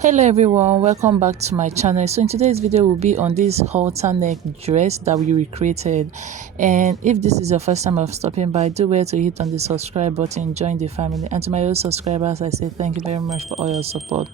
Hello everyone, welcome back to my channel. So in today's video will be on this halter neck dress that we recreated, and if this is your first time of stopping by, do well to hit on the subscribe button, join the family, and to my old subscribers I say thank you very much for all your support.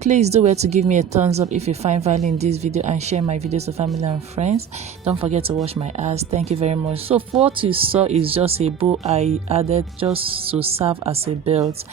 Please do well to give me a thumbs up if you find value in this video, and share my videos to family and friends. Don't forget to wash my ass. Thank you very much. So what you saw is just a bow I added just to serve as a belt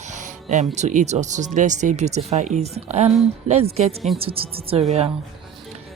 to it, or to, let's say, beautify it. And let's get into the tutorial.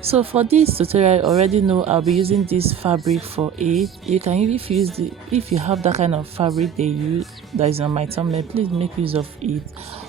So for this tutorial, I already know I'll be using this fabric for it. You can, if you have that kind of fabric they use that is on my thumbnail, please make use of it,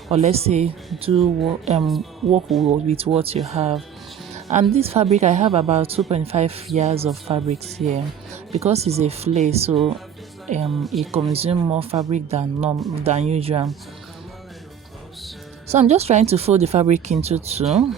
or let's say do work with what you have. And this fabric, I have about 2.5 yards of fabrics here, because it's a flay, so it consumes more fabric than usual. So I'm just trying to fold the fabric into two.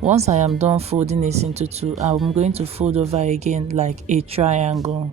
Once I am done folding this into two, I'm going to fold over again like a triangle.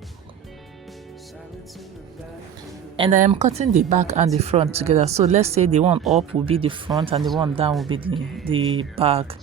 And I am cutting the back and the front together. So let's say the one up will be the front and the one down will be the back.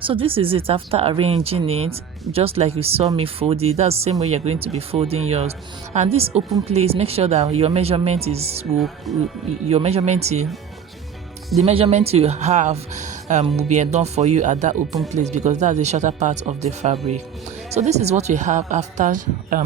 So this is it after arranging it, just like you saw me fold it. That's the same way you're going to be folding yours. And this open place, make sure that your measurement the measurement you have will be enough for you at that open place, because that's the shorter part of the fabric. So this is what we have after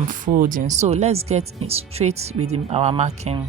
folding. So let's get straight with our marking.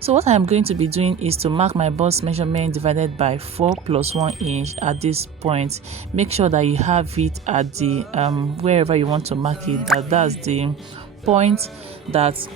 So what I'm going to be doing is to mark my bust measurement divided by 4 plus 1 inch at this point. Make sure that you have it at the wherever you want to mark it, that's the point that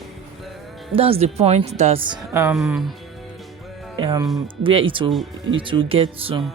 where it will get to.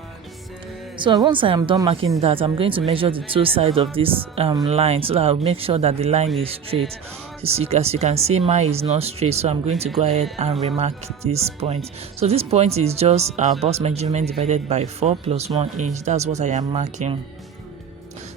So once I am done marking that, I'm going to measure the two sides of this line, so that I'll make sure that the line is straight. As you can see, mine is not straight, so I'm going to go ahead and remark this point. So this point is just our bust measurement divided by 4 plus 1 inch. That's what I am marking.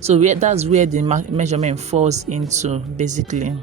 So that's where the measurement falls into, basically.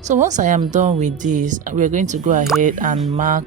So once I am done with this, we're going to go ahead and mark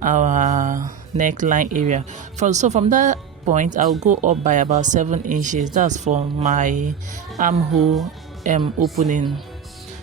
our neckline area. So from that point, I'll go up by about 7 inches. That's for my armhole opening.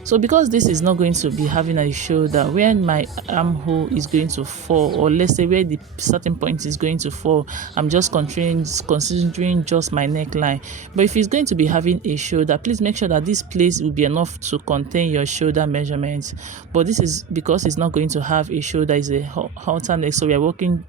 So because this is not going to be having a shoulder, where my armhole is going to fall, or let's say where the starting point is going to fall, I'm just considering just my neckline. But if it's going to be having a shoulder, please make sure that this place will be enough to contain your shoulder measurements. But this is because it's not going to have a shoulder, it's a halter neck, so we are working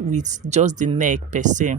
with just the neck per se.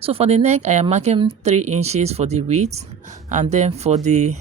So for the neck, I am marking 3 inches for the width, and then for the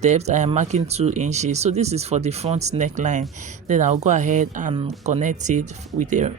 depth, I am marking 2 inches. So this is for the front neckline. Then I'll go ahead and connect it with a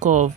curve.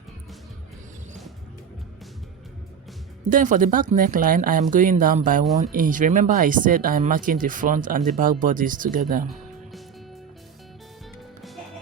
Then for the back neckline, I am going down by 1 inch. Remember, I said I am marking the front and the back bodies together.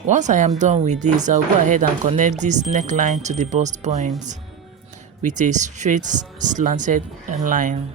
Once I am done with this, I'll go ahead and connect this neckline to the bust point with a straight slanted line.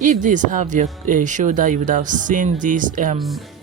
If this have your shoulder, you would have seen this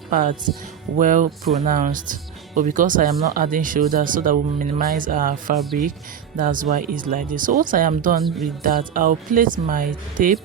part well pronounced, but because I am not adding shoulder, so that will minimize our fabric, that's why it's like this. So once I am done with that, I'll place my tape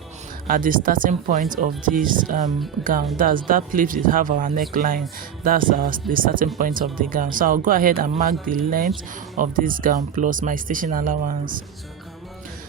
at the starting point of this gown. That's that place we have our neckline, that's the starting point of the gown. So I'll go ahead and mark the length of this gown plus my stitching allowance.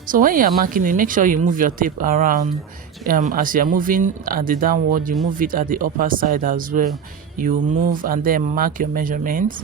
So when you are marking it, make sure you move your tape around. As you are moving at the downward, you move it at the upper side as well. You move and then mark your measurements,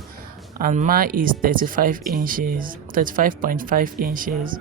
and mine is 35.5 inches.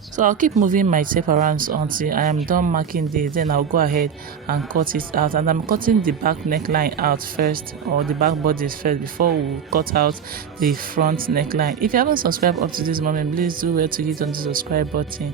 So I'll keep moving my tape around until I am done marking this. Then I'll go ahead and cut it out, and I'm cutting the back neckline out first, or the back bodies first, before we cut out the front neckline. If you haven't subscribed up to this moment, please do well to hit on the subscribe button,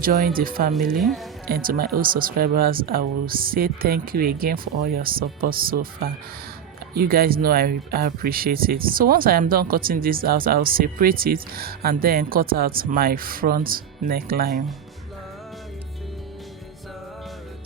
join the family. And to my old subscribers, I will say thank you again for all your support so far. You guys know I appreciate it. So once I am done cutting this out, I'll separate it and then cut out my front neckline.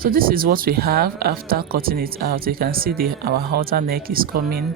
So this is what we have after cutting it out. You can see our halter neck is coming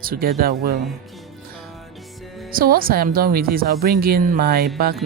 together well. So once I am done with this, I'll bring in my back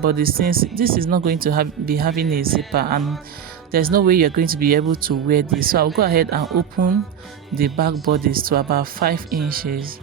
body, since this is not going to be having a zipper and there's no way you're going to be able to wear this. So I'll go ahead and open the back bodice to about 5 inches.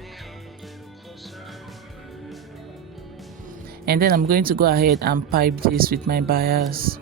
And then I'm going to go ahead and pipe this with my bias.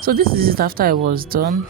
So this is it after I was done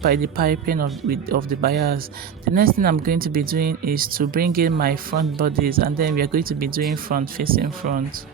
by the piping of the bias. The next thing I'm going to be doing is to bring in my front bodies, and then we are going to be doing front facing front.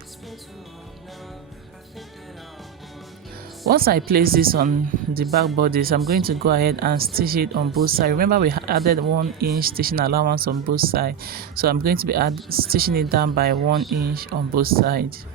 Once I place this on the back bodies, I'm going to go ahead and stitch it on both sides. Remember, we added 1 inch stitching allowance on both sides, so I'm going to be stitching it down by 1 inch on both sides.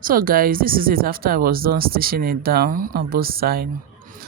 So guys, this is it after I was done stitching it down on both sides.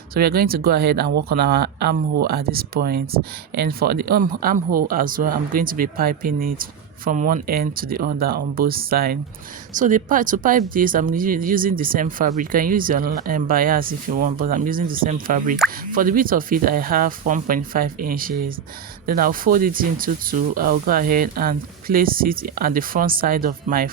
So we are going to go ahead and work on our armhole at this point, and for the armhole as well, I'm going to be piping it from one end to the other on both sides. So to pipe this, I'm using the same fabric. You can use your bias if you want, but I'm using the same fabric. For the width of it, I have 1.5 inches. Then I'll fold it into 2. I'll go ahead and place it at the front side of my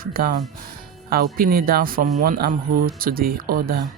gown. I'll pin it down from one armhole to the other.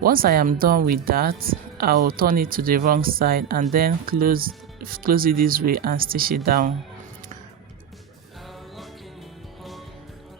Once I am done with that, I'll turn it to the wrong side and then close it this way and stitch it down.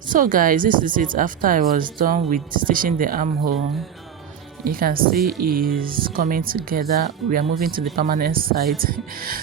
So guys, this is it after I was done with stitching the armhole. You can see is coming together. We are moving to the permanent side.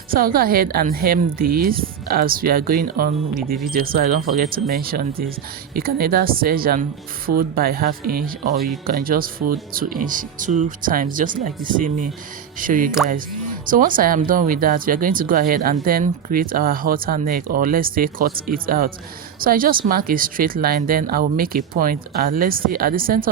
So I'll go ahead and hem this as we are going on with the video, so I don't forget to mention this. You can either serge and fold by 1/2 inch, or you can just fold 2 times, just like you see me show you guys. So once I am done with that, we are going to go ahead and then create our halter neck, or let's say cut it out. So I just mark a straight line, then I will make a point let's say at the center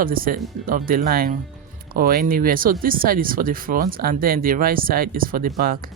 of the line, or anywhere. So this side is for the front, and then the right side is for the back.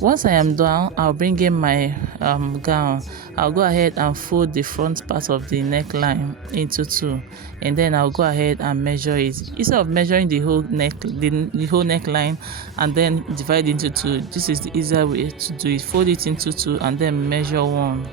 Once I am done, I'll bring in my gown. I'll go ahead and fold the front part of the neckline into 2, and then I'll go ahead and measure it. Instead of measuring the whole neckline and then divide into 2, this is the easier way to do it. Fold it into 2 and then measure 1.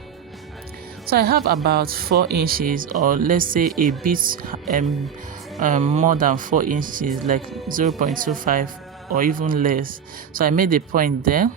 So I have about 4 inches, or let's say a bit more than 4 inches, like 0.25 or even less. So I made a point there,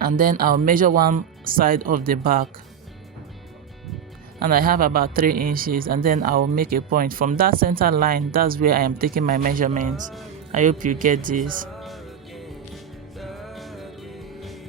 and then I'll measure one side of the back, and I have about 3 inches, and then I'll make a point from that center line. That's where I am taking my measurements. I hope you get this.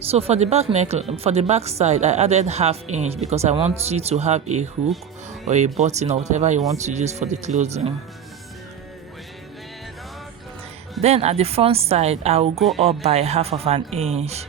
So for the back side, I added 1/2 inch because I want you to have a hook or a button or whatever you want to use for the closing. Then at the front side, I will go up by 1/2 inch.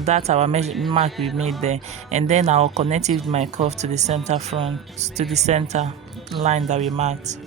That's our mark we made there, and then I'll connect it with my cuff to the center line that we marked.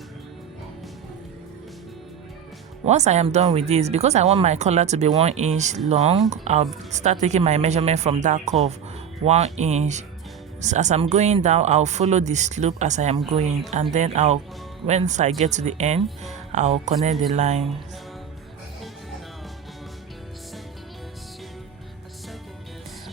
Once I am done with this, because I want my collar to be 1 inch long, I'll start taking my measurement from that curve, 1 inch. So as I'm going down, I'll follow the slope as I am going, and then once I get to the end, I'll connect the line.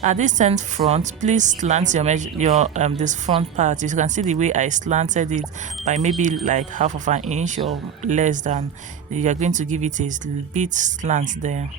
At this end front, please slant your this front part. You can see the way I slanted it by maybe like 1/2 inch or less than. You are going to give it a bit slant there.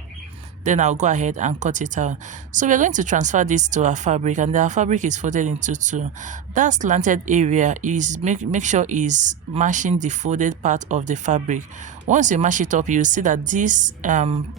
Then I'll go ahead and cut it out. So we're going to transfer this to our fabric, and our fabric is folded into 2. That slanted area is make sure is matching the folded part of the fabric. Once you mash it up, you see that this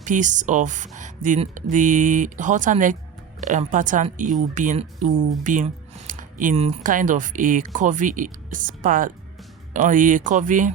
piece of the halter neck pattern, it will be in kind of a curvy spot or a curvy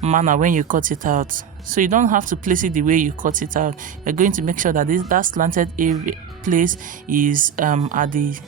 manner when you cut it out. So you don't have to place it the way you cut it out. You're going to make sure that that slanted area place is at the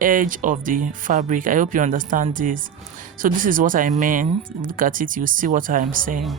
edge of the fabric. I hope you understand this. So this is what I meant. Look at it, you see what I am saying.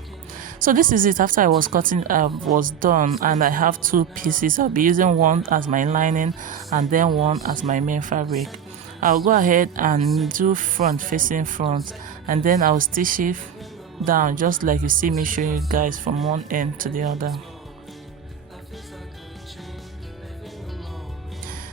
So this is it after I was cutting was done, and I have 2 pieces. I'll be using one as my lining and then one as my main fabric. I'll go ahead and do front facing front. and then I'll stitch it down just like you see me showing you guys from one end to the other.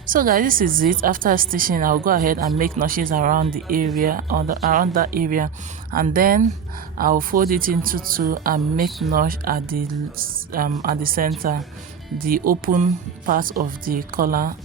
So guys, this is it. After stitching, I'll go ahead and make notches around the area around that area, and then I'll fold it into two and make notch at the center, the open part of the collar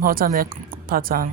halter neck pattern.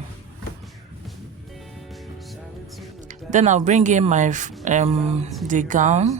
Then I'll bring in my the gown,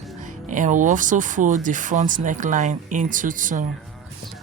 and we'll also fold the front neckline into two,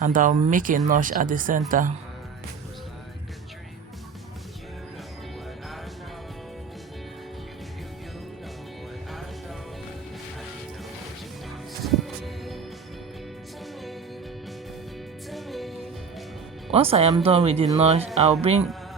and I'll make a notch at the center. Once I am done with the notch, I'll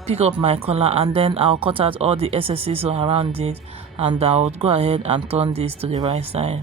pick up my collar, and then I'll cut out all the excesses around it, and I'll go ahead and turn this to the right side.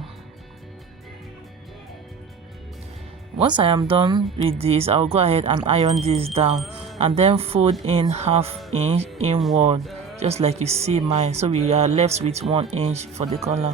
Once I am done with this, I'll go ahead and iron this down, and then fold in 1/2 inch inward, just like you see mine, so we are left with 1 inch for the collar.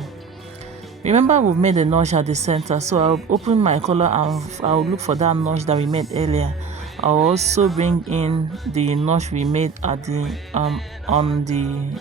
Remember, we've made a notch at the center, so I'll open my collar and I'll look for that notch that we made earlier. I'll also bring in the notch we made at the on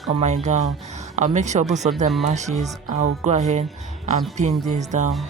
my gown. I'll make sure both of them matches. I'll go ahead and pin this down.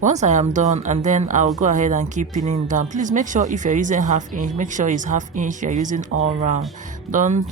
Once I am done, and then I'll go ahead and keep pinning down. Please make sure if you're using 1/2 inch, make sure it's 1/2 inch you're using all round. Don't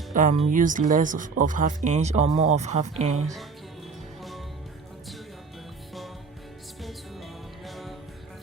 use less of 1/2 inch or more of 1/2 inch.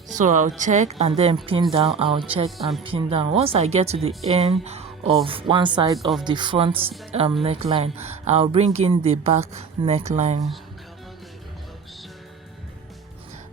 So I'll check and then pin down, I'll check and pin down. Once I get to the end of one side of the front neckline, I'll bring in the back neckline.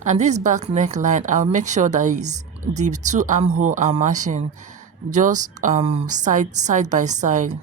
And this back neckline, I'll make sure that the two armholes are matching, just side by side.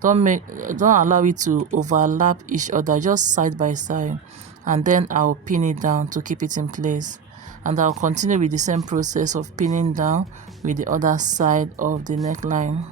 Don't allow it to overlap each other, just side by side. And then I'll pin it down to keep it in place. And I'll continue with the same process of pinning down with the other side of the neckline.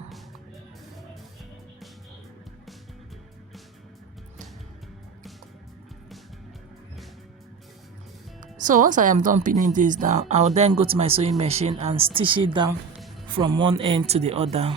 So once I am done pinning this down, I'll then go to my sewing machine and stitch it down from one end to the other.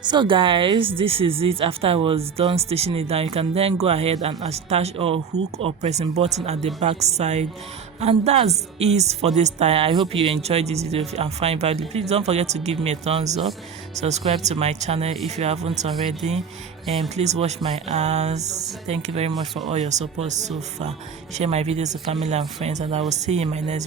So guys, this is it. After I was done stitching it down, you can then go ahead and attach a hook or pressing button at the back side, and that's it for this time. I hope you enjoyed this video and find value. Please don't forget to give me a thumbs up, subscribe to my channel if you haven't already, and please watch my ads. Thank you very much for all your support so far. Share my videos to family and friends, and I will see you in my next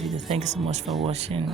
video. Thank you so much for watching.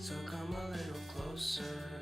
So come a little closer.